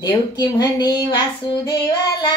देवकी म्हणे वासुदेवाला,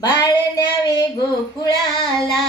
बाळ न्यावे गोकुळाला.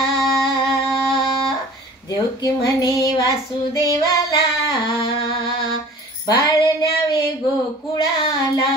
देवकी म्हणे वासुदेवाला, बाळ न्यावे गोकुळाला.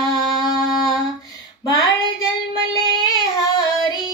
बाळ जन्मले हरी,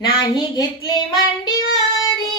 नाही घेतले मांडीवारी.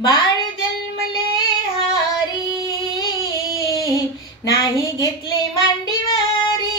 बाळ जन्मले हरी, नाही घेतले मांडीवारी.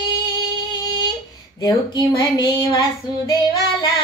देवकी म्हणे वासुदेवाला,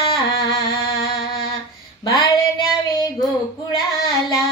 बाळ न्यावे गोकुळाला.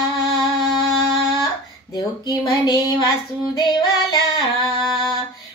देवकी म्हणे वासुदेवाला,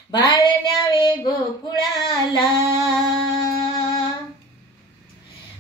बाळ न्यावे गोकुळाला.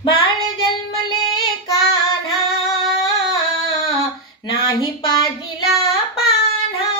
बाळ जन्मले कान्हा, नाही पाजिला पान्हा.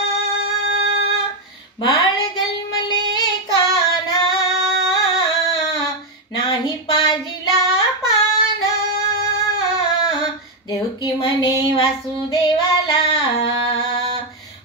बाळ जन्मले कान्हा, नाही पाजिला पान्हा. देवकी म्हणे वासुदेवाला,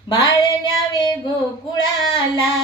बाळ न्यावे गोकुळाला.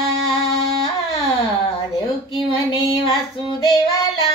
देवकी म्हणे वासुदेवाला,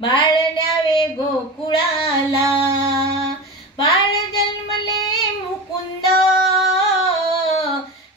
बाळ न्यावे गोकुळाला. बाळ जन्मले मुकुंद,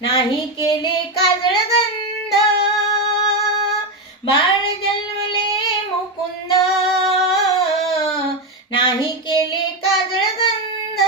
नाही केले काजळगंध. बाळ जन्मले मुकुंद, नाही केले काजळगंध.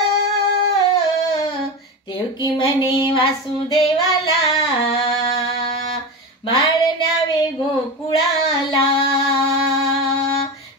देवकी म्हणे वासुदेवाला, बाळ न्यावे गोकुळाला.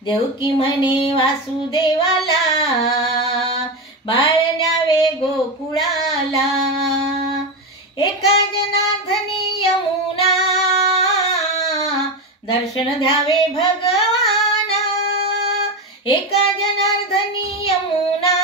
देवकी म्हणे वासुदेवाला, बाळ न्यावे गोकुळाला. एका जनार्दनी यमुना, दर्शन द्यावे भगवाना. एका जनार्दनी यमुना,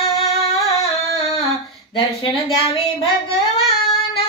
दर्शन द्यावे भगवाना.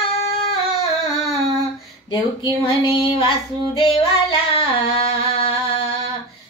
देवकी म्हणे वासुदेवाला,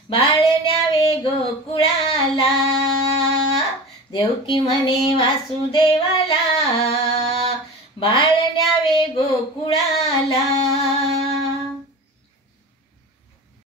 बाळ न्यावे गोकुळाला. देवकी म्हणे वासुदेवाला, बाळ न्यावे गोकुळाला.